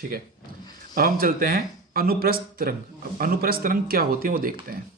ठीक है, अब हम चलते हैं अनुप्रस्थ तरंग। अब अनुप्रस्थ तरंग क्या होती है वो देखते हैं।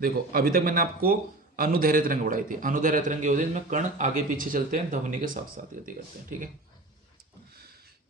देखो अभी तक मैंने आपको अनुदैर्घ्य तरंग पढ़ाई थी। अनुदैर्घ्य तरंग ये होती है जिसमें कण आगे पीछे चलते हैं, ध्वनि के साथ साथ गति करते हैं। ठीक है,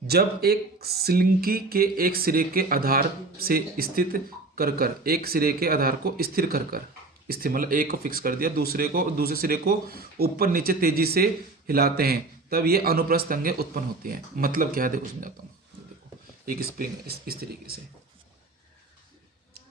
जब एक स्लिंकी के एक सिरे के आधार से स्थित कर एक सिरे के आधार को स्थिर कर स्थिर मतलब एक को फिक्स कर दिया, दूसरे सिरे को ऊपर नीचे तेजी से हिलाते हैं, तब ये अनुप्रस्थ तरंगें उत्पन्न होती हैं। मतलब क्या है देखो समझाता हूँ। देखो एक स्प्रिंग इस तरीके से,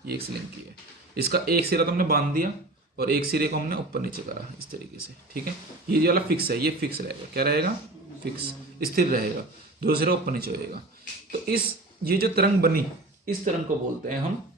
ये एक स्लिंकी है, इसका एक सिरा तो हमने बांध दिया और एक सिरे को हमने ऊपर नीचे करा इस तरीके से। ठीक है, ये वाला फिक्स है, ये फिक्स रहेगा। क्या रहेगा? फिक्स, स्थिर रहेगा, दो सिरा ऊपर नीचे रहेगा। तो ये जो तरंग बनी, इस तरंग को बोलते हैं हम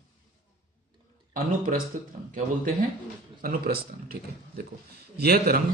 अनुप्रस्थ तरंग। क्या बोलते हैं? अनुप्रस्थ तरंग। ठीक है, देखो यह तरंग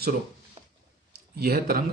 सुनो, यह तरंग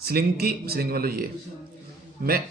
स्लिंकी मतलब ये में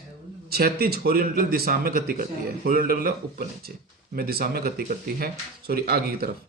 क्षैतिज हॉरिजॉन्टल दिशा में गति करती है। हॉरिजॉन्टल मतलब ऊपर नीचे में दिशा में गति करती है, आगे की तरफ,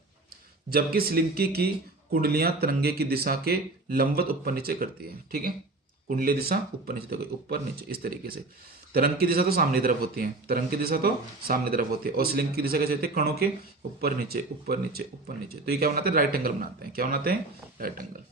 जबकि स्लिंकी की कुंडलियां तरंगे की दिशा के लंबवत ऊपर नीचे करती है। ठीक है, कुंडली दिशा ऊपर नीचे, तो ऊपर नीचे इस तरीके से। तरंग की दिशा तो सामने तरफ होती है, तरंग की दिशा तो सामने तरफ होती है, और स्लिंग की दिशा कैसे होती है? कणों के ऊपर नीचे ऊपर नीचे ऊपर नीचे। तो ये क्या बनाते हैं? राइट एंगल बनाते हैं। क्या बनाते हैं? Right angle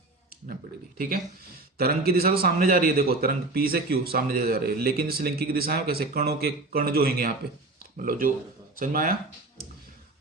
90 degree. ठीक है, तरंग की दिशा तो सामने जा रही है, देखो तरंग पी से क्यू सामने जा रही है, लेकिन जो स्लिंकी की दिशा है कैसे? कणों के कण जो होंगे यहाँ पे, मतलब जो समझ में आया।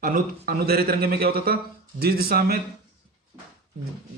अनुदैर्घ्य तरंग में क्या होता था? जिस दिशा में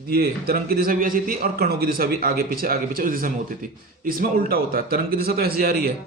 ये तरंग की दिशा भी ऐसी थी और कणों की दिशा भी आगे पीछे उस दिशा में होती थी। इसमें उल्टा होता है, तरंग की दिशा तो ऐसी जा रही है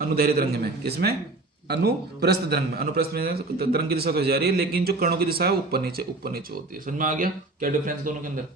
अनुदैर्घ्य तरंग में, इसमें अनुप्रस्थ तरंग में, अनुप्रस्थ में तरंग की दिशा तो जा रही है, लेकिन जो कणों की दिशा है ऊपर नीचे होती है। समझ में आ गया क्या डिफरेंस दोनों के अंदर?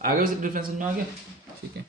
आगे से डिफरेंस समझ में आ गया? ठीक है,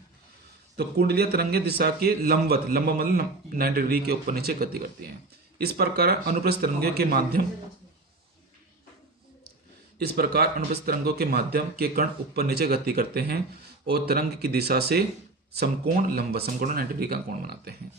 तो कुंडलियां तरंगे दिशा के लंबवत मतलब 90 डिग्री के ऊपर नीचे गति करती हैं। इस प्रकार अनुप्रस्थ तरंगों के माध्यम के कण ऊपर नीचे गति करते हैं और तरंग की दिशा से समकोण 90 डिग्री का कोण बनाते हैं।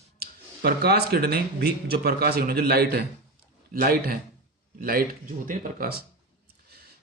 प्रकाश किरणें भी, जो प्रकाश किरणें जो लाइट जो होते हैं प्रकाश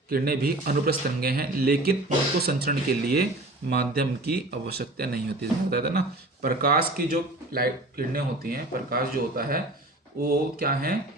किरणें भी अनुप्रस्थ तरंगें हैं, लेकिन उनको संचरण के लिए माध्यम की आवश्यकता नहीं होती। बताया था ना, प्रकाश की जो लाइट किरणें होती हैं, प्रकाश जो होता है वो क्या है?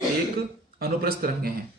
एक अनुप्रस्थ तरंगें हैं।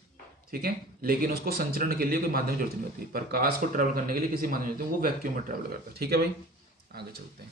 ठीक है, लेकिन उसको संचरण के लिए कोई माध्यम की जरूरत नहीं होती। प्रकाश को ट्रैवल करने के लिए किसी माध्यम की, वो वैक्यूम में ट्रैवल करता है। ठीक है भाई, आगे चलते हैं।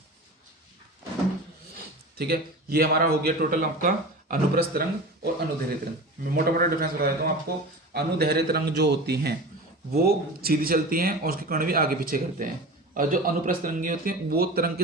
ठीक है, ये हमारा हो गया टोटल आपका अनुप्रस्थ तरंग और अनुदैर्घ्य तरंग। मैं मोटा मोटा डिफरेंस बता देता हूँ आपको। अनुदैर्घ्य तरंग जो होती हैं वो सीधी चलती हैं और उसके कण भी आगे पीछे करते हैं, और जो अनुप्रस्थ तरंगें होती हैं वो तरंग की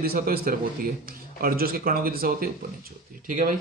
दिशा तो इस तरफ होती है, और जो उसके कणों की दिशा होती है ऊपर नीचे होती है। ठीक है भाई।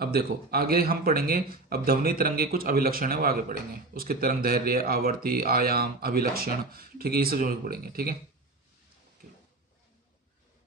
अब देखो आगे हम पढ़ेंगे, अब ध्वनि तरंग के कुछ अभिलक्षण है वो आगे पढ़ेंगे, उसके तरंग दैर्घ्य, आवर्ती, आयाम, अभिलक्षण। ठीक है, ये सब जो पढ़ेंगे। ठीक है।